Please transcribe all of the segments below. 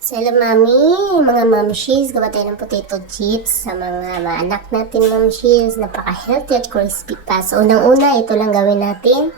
So, hello mami, mga mamshies, gawa tayo ng potato chips sa mga anak natin mamshies. Napaka-healthy at crispy pa. So, unang-una, ito lang gawin natin.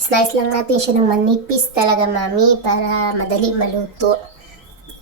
Slice lang natin siya ng manipis talaga mami para madali maluto.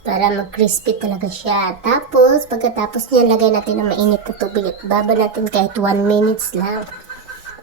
Para mag-crispy talaga siya. Tapos, pagkatapos niya, lagay natin ng mainit na tubig at baba natin kahit 1 minutes lang.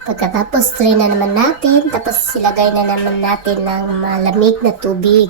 Pagkatapos, try na naman natin. Tapos, silagay na naman natin ng malamig na tubig.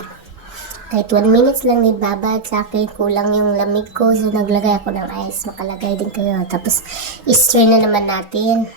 Kahit 1 minutes lang din babad sa akin, kulang yung lamig ko. So, naglagay ako ng ice. Makalagay din kayo. Tapos, i-strain na naman natin.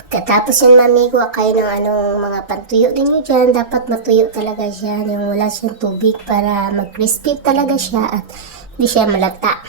Pagkatapos yan, mami, kuha kayo ng mga pantuyo din nyo dyan. Dapat matuyo talaga siya. Yung wala siyang tubig para mag-crispy talaga siya at hindi siya malata.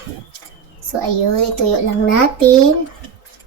So, ayun, ituyo lang natin.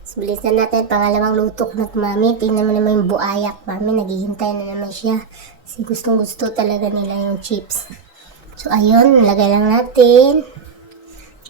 So, bilisan natin. Pangalawang luto ko na mami. Tingnan mo naman yung buayak, mami. Naghihintay na naman siya. Kasi gustong gusto talaga nila yung chips. So, ayun. Lagay lang natin.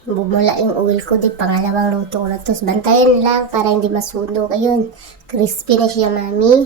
Bumula yung oil ko. Di pangalawang luto ko na to. So, bantayan lang para hindi masunog. Ayun. Crispy na siya, mami.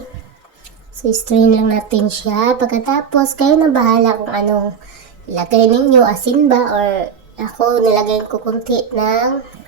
So, strain lang natin siya. Pagkatapos, kayo na bahala kung anong ilagay ninyo. Asin ba? Or ako, nilagay ko kunti ng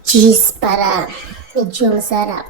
cheese para medyo masarap.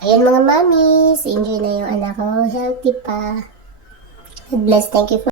Ayan mga mamis, enjoy na yung anak ko. Healthy pa. God bless. Thank you for